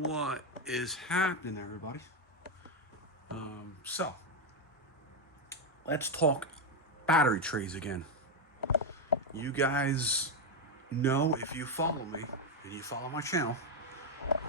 What is happening, everybody? So, let's talk battery trays again. You guys know, if you follow me and you follow my channel,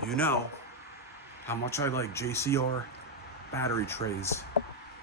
you know how much I like JCR battery trays.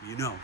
You know.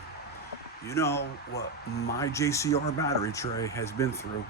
You know what my JCR battery tray has been through.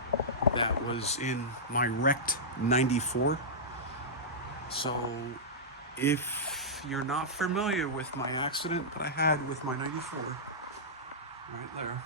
That was in my wrecked 94. So, if you're not familiar with my accident that I had with my 94, right there,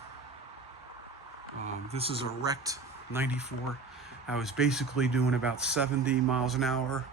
this is a wrecked 94. I was basically doing about 70 miles an hour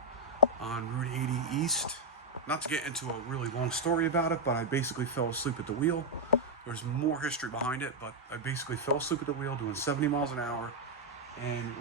on Route 80 East. Not to get into a really long story about it, but I basically fell asleep at the wheel. There's more history behind it, but I basically fell asleep at the wheel doing 70 miles an hour and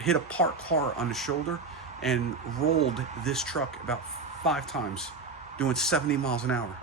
hit a parked car on the shoulder and rolled this truck about 5 times doing 70 miles an hour.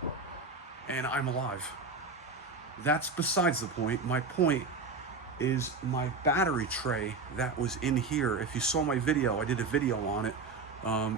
And I'm alive. That's besides the point. My point is my battery tray that was in here. If you saw my video, I did a video on it.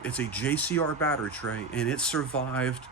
It's a JCR battery tray, and it survived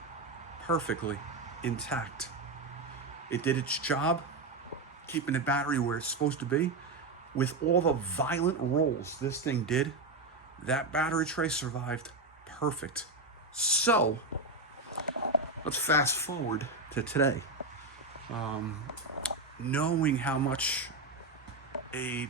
perfectly intact. It did its job, keeping the battery where it's supposed to be. With all the violent rolls this thing did, that battery tray survived perfect. So, let's fast forward to today. Knowing how much a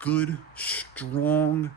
good, strong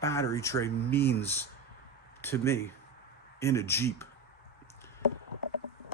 battery tray means to me in a Jeep,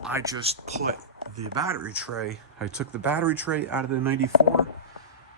I just put the battery tray, I took the battery tray out of the 94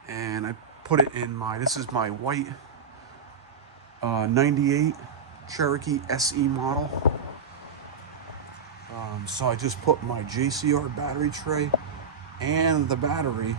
and I put it in this is my white 98 Cherokee SE model. So I just put my JCR battery tray and the battery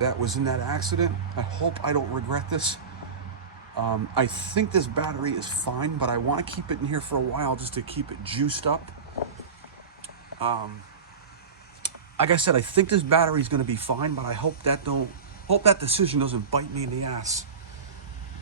that was in that accident. I hope I don't regret this. I think this battery is fine, but I want to keep it in here for a while just to keep it juiced up. Like I said, I think this battery is going to be fine, but I hope that decision doesn't bite me in the ass.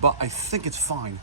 But I think it's fine.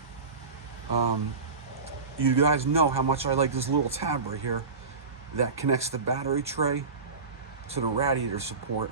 You guys know how much I like this little tab right here that connects the battery tray to the radiator support.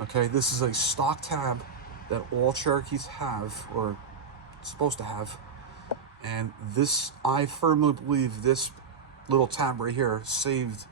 Okay, this is a stock tab that all Cherokees have, or supposed to have. And this, I firmly believe this little tab right here saved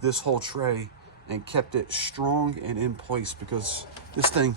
this whole tray and kept it strong and in place, because this thing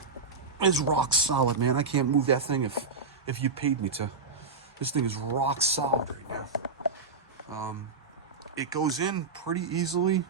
is rock solid, man. I can't move that thing if you paid me to. This thing is rock solid right now. It goes in pretty easily.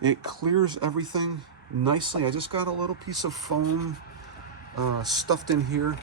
It clears everything nicely. I just got a little piece of foam stuffed in here.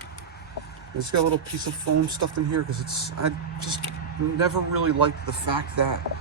I just got a little piece of foam stuffed in here because I just never really liked the fact that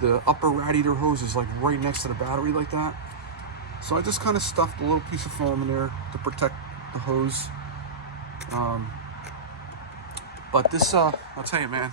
the upper radiator hose is like right next to the battery like that. So I just kind of stuffed a little piece of foam in there to protect the hose. But this, I'll tell you, man,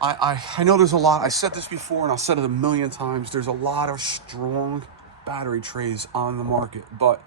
I know there's a lot. I said this before and I'll say it a million times. There's a lot of strong battery trays on the market, but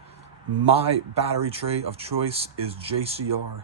my battery tray of choice is JCR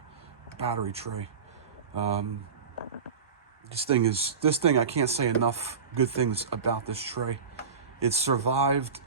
battery tray. This thing, I can't say enough good things about this tray. It survived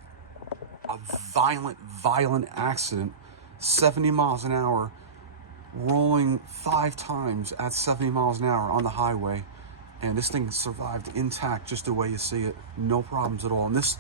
a violent accident, 70 miles an hour, rolling 5 times at 70 miles an hour on the highway. And this thing survived intact just the way you see it. No problems at all. And this,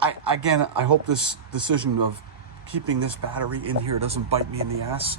I hope this decision of keeping this battery in here doesn't bite me in the ass.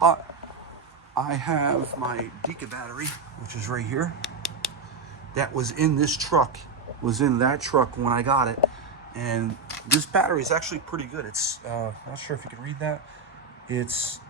But I have my Deca battery, which is right here. That was in this truck, was in that truck when I got it. And this battery is actually pretty good. It's, not sure if you can read that. It's,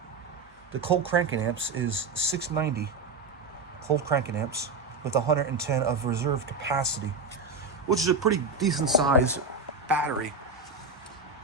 the cold cranking amps is 690 cold cranking amps with 110 of reserve capacity, which is a pretty decent size battery.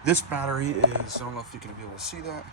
This battery is, I don't know if you can be able to see that.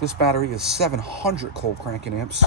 This battery is 700 cold cranking amps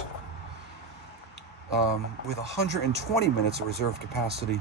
with 120 minutes of reserve capacity.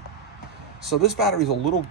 So this battery is a little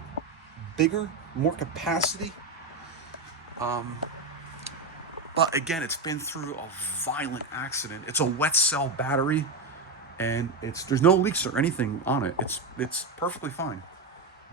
bigger, more capacity. But again, it's been through a violent accident. It's a wet cell battery, and there's no leaks or anything on it. It's perfectly fine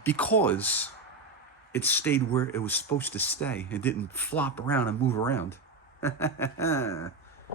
because it stayed where it was supposed to stay. It didn't flop around and move around.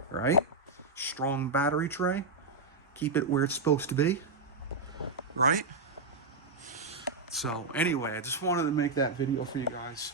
Right? Strong battery tray. Keep it where it's supposed to be. Right? So anyway, I just wanted to make that video for you guys.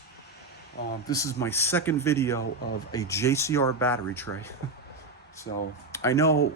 This is my second video of a JCR battery tray. So I know,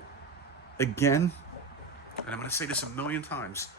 again, and I'm going to say this a million times,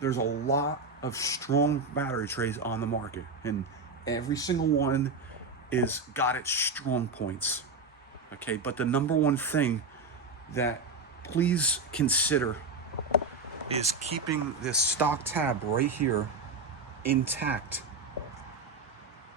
there's a lot of strong battery trays on the market, and every single one is got its strong points. Okay, but the number one thing that please consider is keeping this stock tab right here intact.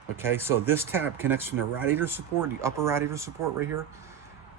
Okay, so this tab connects from the radiator support, the upper radiator support right here,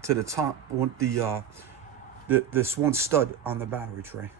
to the top, this one stud on the battery tray.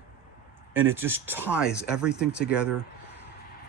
And it just ties everything together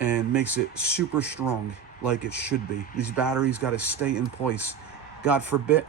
and makes it super strong like it should be. These batteries got to stay in place. God forbid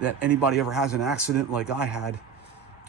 that anybody ever has an accident like I had,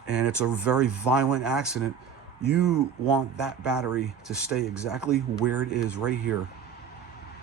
and it's a very violent accident. You want that battery to stay exactly where it is right here.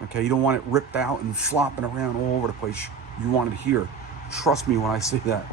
Okay, you don't want it ripped out and flopping around all over the place. You want it here. Trust me when I say that.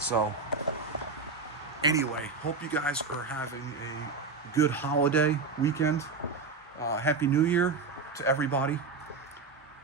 So, anyway, hope you guys are having a good holiday weekend. Happy New Year to everybody.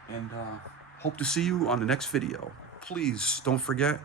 And hope to see you on the next video. Please don't forget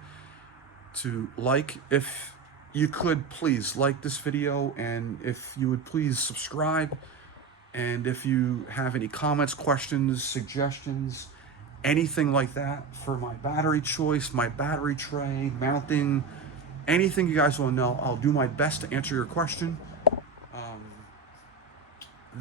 to like. If you could, please like this video. And if you would please subscribe. And if you have any comments, questions, suggestions, anything like that for my battery choice, my battery tray, mounting, anything you guys want to know, I'll do my best to answer your question.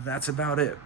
That's about it.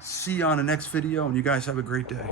See you on the next video, and you guys have a great day.